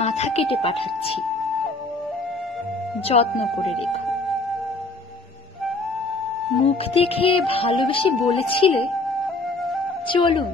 মাথা কেটে পাঠাচ্ছি, যত্ন করে রেখো। মুখ দেখে ভালোবেসে বলেছিলে চলুন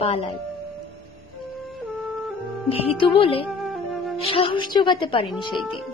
পালাই। ভীতু বলে সাহস জোগাতে পারিনি সেই দিন,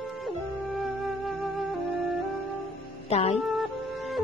তাই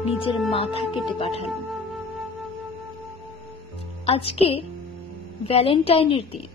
নিজের মাথা কেটে পাঠালুম। আজকে ভ্যালেন্টাইনের দিন,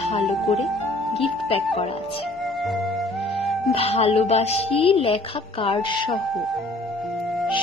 ভালো করে গিফট প্যাক করা আছে, ভালোবাসি লেখা কার্ড সহ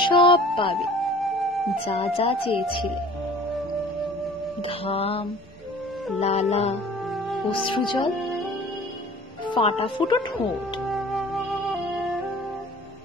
সব পাবে যা যা চেয়েছিলে। ঘাম, লালা, অশ্রুজল, ফাটা ফুটো ঠোঁট।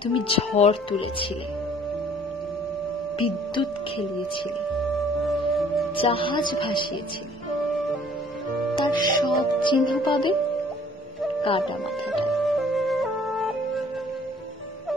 তুমি ঝড় তুলেছিলে, বিদ্যুৎ খেলিয়েছিলে, জাহাজ ভাসিয়েছিলে, তার সব চিহ্ন পাবে কাটা মাথাটা।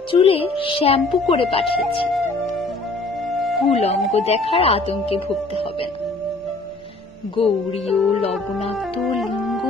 চুলে শ্যাম্পু করে পাঠিয়েছি, উলঙ্গ দেখার আতঙ্কে ভুগতে হবে না। গৌরীয় লবণাক্ত লিঙ্গ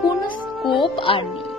কোন স্কোপ আর নেই,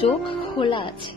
চোখ খোলা আছে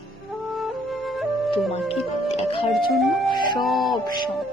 তোমাকে দেখার জন্য সব সময়।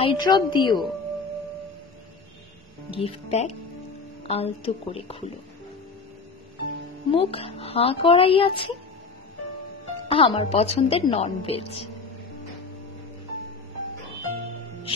আই ড্রপ দিও। গিফট প্যাক আলতো করে খুলো, মুখ হাঁ করাই আছে আমার পছন্দের নন ভেজ।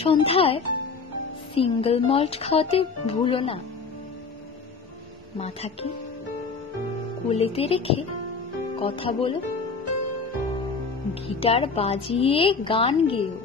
সন্ধ্যায় সিঙ্গেল মল্ট খাওয়াতে ভুলো না। মাথাকে কোলেতে রেখে কথা বলো, গিটার বাজিয়ে গান গেও।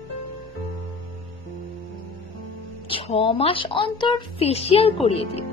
6 মাস অন্তর ফেসিয়াল করিয়ে দিও,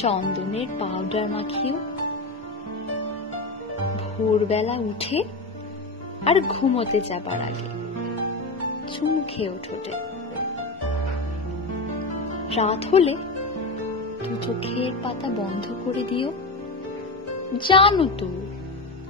চন্দনের পাউডার মাখিও। ভোরবেলা উঠে আর ঘুমোতে যাবার আগে চুমু খেয়ে ওঠোটে। রাত হলে 2 চোখের পাতা বন্ধ করে দিও। জানো তো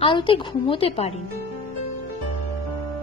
আলোতে ঘুমোতে পারিনি,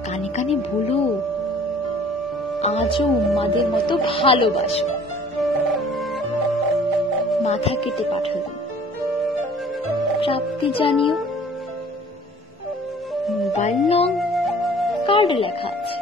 কানে কানে বলো আজও উম্মাদের মতো ভালোবাসো। মাথা কেটে পাঠালো, প্রাপ্তি জানিও। মোবাইল নং কার্ডে লেখা আছে,